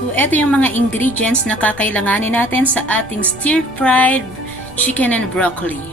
So, ito yung mga ingredients na kakailanganin natin sa ating stir-fried chicken and broccoli.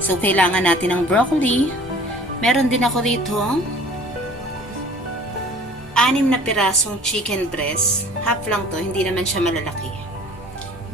So, kailangan natin ng broccoli. Meron din ako dito 6 na pirasong chicken breast. Half lang to, hindi naman siya malalaki.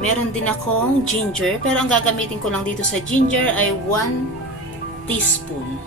Meron din akong ginger, pero ang gagamitin ko lang dito sa ginger ay 1 teaspoon.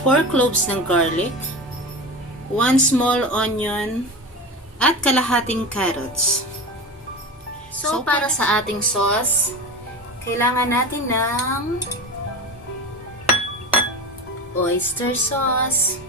4 cloves ng garlic, 1 small onion, at kalahating carrots. So, para sa ating sauce, kailangan natin ng oyster sauce,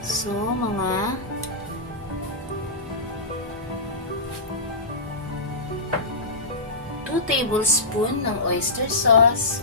so mga 2 tablespoon ng oyster sauce,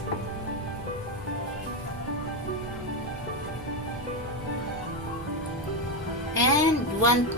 and 1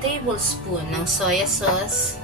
tablespoon ng soya sauce.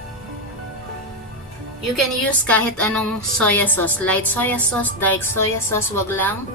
You can use kahit anong soya sauce, light soya sauce, dark soya sauce, wag lang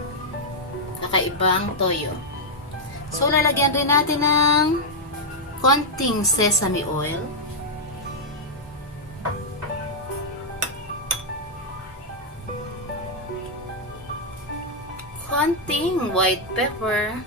kakaibang toyo. So, lalagyan rin natin ng konting sesame oil, konting white pepper,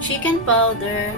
chicken powder,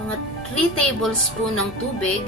mga 3 tablespoon ng tubig,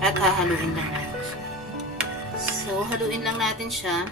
at hahaluin lang natin. So, haluin lang natin siya.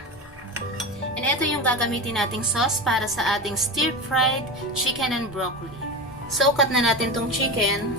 And ito yung gagamitin nating sauce para sa ating stir-fried chicken and broccoli. So, cut na natin tong chicken.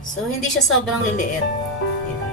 So, hindi siya sobrang liliit. Ayan.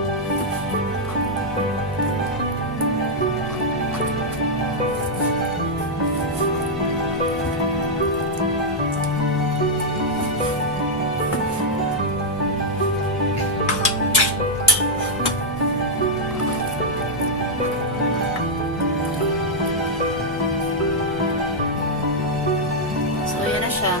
Siya.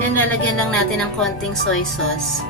Then, lalagyan lang natin ng konting soy sauce.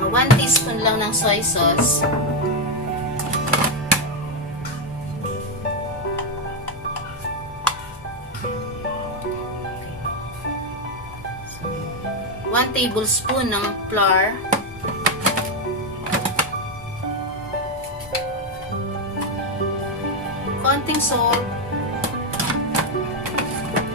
1 teaspoon lang ng soy sauce. So, 1 tablespoon ng flour. Konting salt,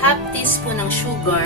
half teaspoon ng sugar,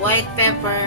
white pepper,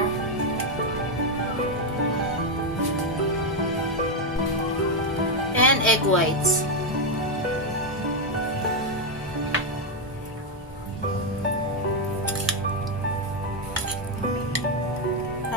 and egg whites.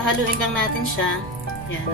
Haluin lang natin siya. Yan.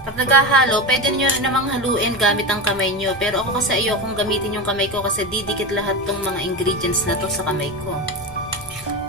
Pag naghahalo, pwede nyo rin namang haluin gamit ang kamay nyo. Pero ako kasi ayokong gamitin yung kamay ko kasi didikit lahat tong mga ingredients na to sa kamay ko.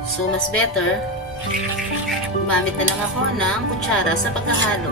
So, mas better, gumamit na lang ako ng kutsara sa paghahalo.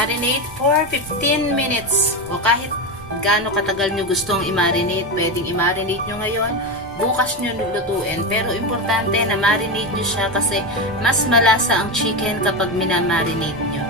marinate for 15 minutes. O kahit gaano katagal nyo gustong i-marinate, pwedeng i-marinate nyo ngayon, bukas nyo lulutuin. Pero importante na marinate nyo siya kasi mas malasa ang chicken kapag minamarinate nyo.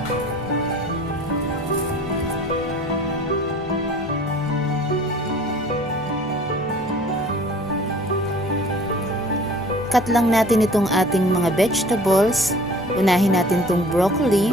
Cut lang natin itong ating mga vegetables. Unahin natin itong broccoli.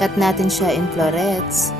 Cut natin siya in florets.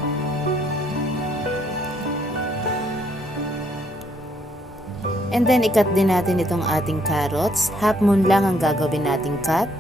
And then, i-cut din natin itong ating carrots. Half moon lang ang gagawin nating cut.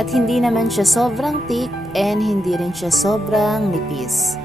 At hindi naman siya sobrang thick and hindi rin siya sobrang nipis.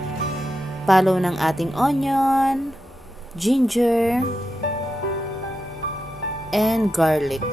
Follow ng ating onion, ginger, and garlic.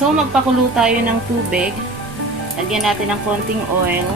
So, magpakulo tayo ng tubig. Lagyan natin ng konting oil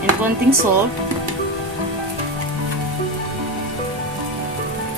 and konting salt.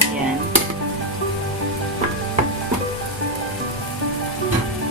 Ayan.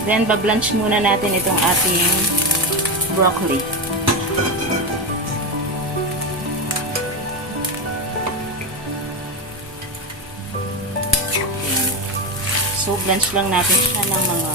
Then, bablanch muna natin itong ating broccoli. So, blanch lang natin siya ng mga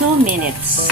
2 minutes.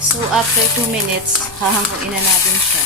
So, after 2 minutes, hahanguin na natin siya.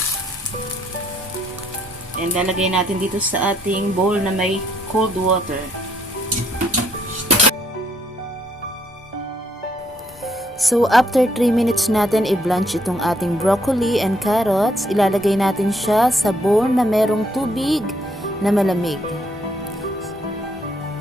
And lalagay natin dito sa ating bowl na may cold water. So, after 3 minutes natin i-blanch itong ating broccoli and carrots, ilalagay natin siya sa bowl na merong tubig na malamig.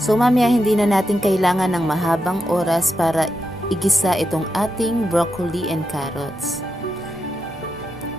So, mamaya hindi na natin kailangan ng mahabang oras para igisa itong ating broccoli and carrots.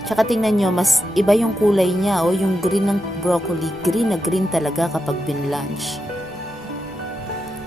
Tsaka tingnan nyo, mas iba yung kulay niya o yung green ng broccoli. Green na green talaga kapag binlanch.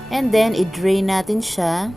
And then, i-drain natin siya.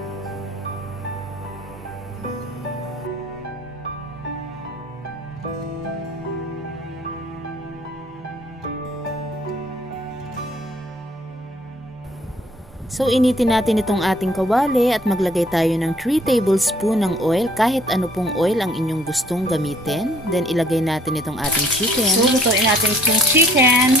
So, initin natin itong ating kawali at maglagay tayo ng 3 tablespoon ng oil, kahit ano pong oil ang inyong gustong gamitin. Then, ilagay natin itong ating chicken. So, lutuin natin itong chicken.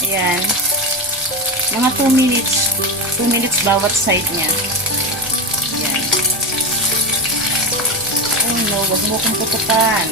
Ayan. Mga 2 minutes. 2 minutes bawat side niya. Ayan. Oh no, wag mo kong putukan.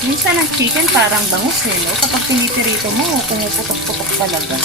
Minsan ang chicken parang bangus no? Kapag pinipirito mo, pumuputok-putok talaga.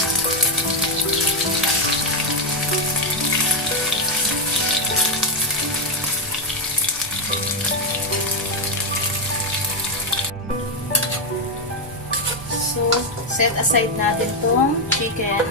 So, set aside natin tong chicken.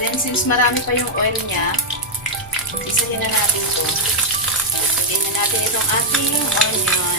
Then, since marami pa yung oil niya, isahin na natin ito. Lagyan na natin itong ating onion.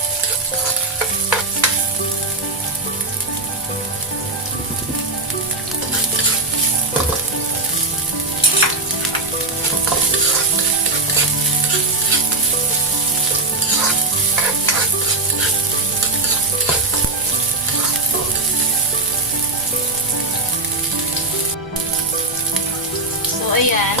So, ayan.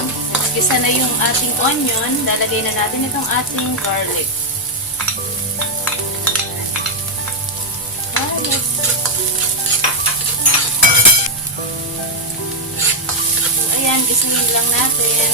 Gisa na yung ating onion. Lalagay na natin itong ating garlic. Garlic. So, ayan. Gisahin lang natin.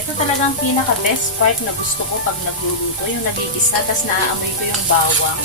Ito talagang pinaka-best part na gusto ko pag nagluluto. Yung nagigisa, tapos naaamoy ko yung bawang.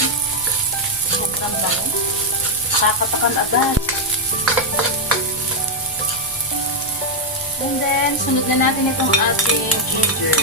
Sobrang bango. Kakatakan agad. And then, sunod na natin itong ating ginger.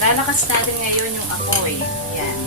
Lalakas natin ngayon yung apoy. Yan.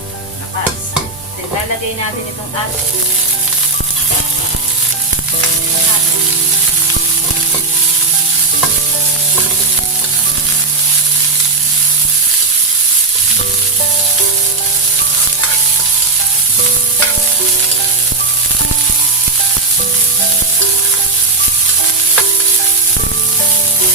Lakas. Then lalagay natin itong ating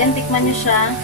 then tikman nyo siya.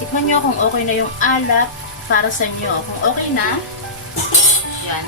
Tikman nyo kung okay na yung alat para sa inyo. Kung okay na, yan.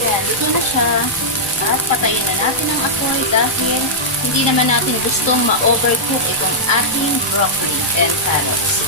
Yan, dito na siya. At patayin na natin ang apoy dahil hindi naman natin gustong ma-overcook itong ating broccoli and carrots.